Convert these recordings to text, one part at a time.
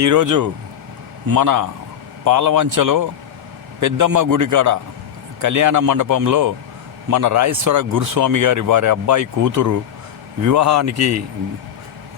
ఈరోజు మన పాలవంచలో పెద్దమ్మ గుడికాడ కళ్యాణ మండపంలో మన రాయశ్వర గురుస్వామి గారి వారి అబ్బాయి కూతురు వివాహానికి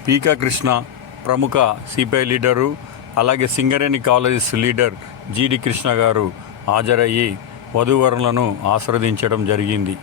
పీకా కృష్ణ ప్రముఖ సిపిఐ లీడరు అలాగే సింగరేణి కాలేజ్ లీడర్ జీడి కృష్ణ గారు హాజరయ్యి వధూవరులను ఆశీర్వదించడం జరిగింది.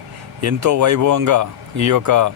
ఎంతో వైభవంగా ఈ యొక్క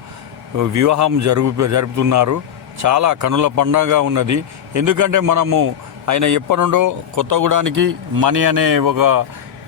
వివాహం జరుపుతున్నారు. చాలా కనుల పండగగా ఉన్నది. ఎందుకంటే మనము ఆయన ఎప్పటి నుండో కొత్తగూడానికి మణి అనే ఒక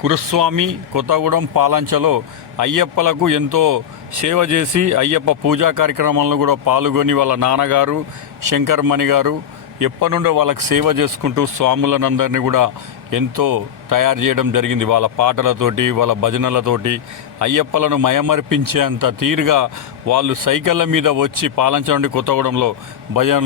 గురుస్వామి కొత్తగూడెం పాలంచలో అయ్యప్పలకు ఎంతో సేవ చేసి అయ్యప్ప పూజా కార్యక్రమాలను కూడా పాల్గొని వాళ్ళ నాన్నగారు శంకర్ మణి గారు ఎప్పటి నుండో వాళ్ళకి సేవ చేసుకుంటూ స్వాములనందరినీ కూడా ఎంతో తయారు చేయడం జరిగింది. వాళ్ళ పాటలతోటి వాళ్ళ భజనలతోటి అయ్యప్పలను మయమర్పించేంత తీరుగా వాళ్ళు సైకిళ్ళ మీద వచ్చి పాలంచ నుండి కొత్తగూడెంలో భజనలు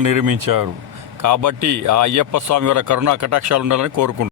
నిర్మించారు. కాబట్టి ఆ అయ్యప్ప స్వామి వారి కరుణా కటాక్షాలు ఉండాలని కోరుకుంటున్నాను.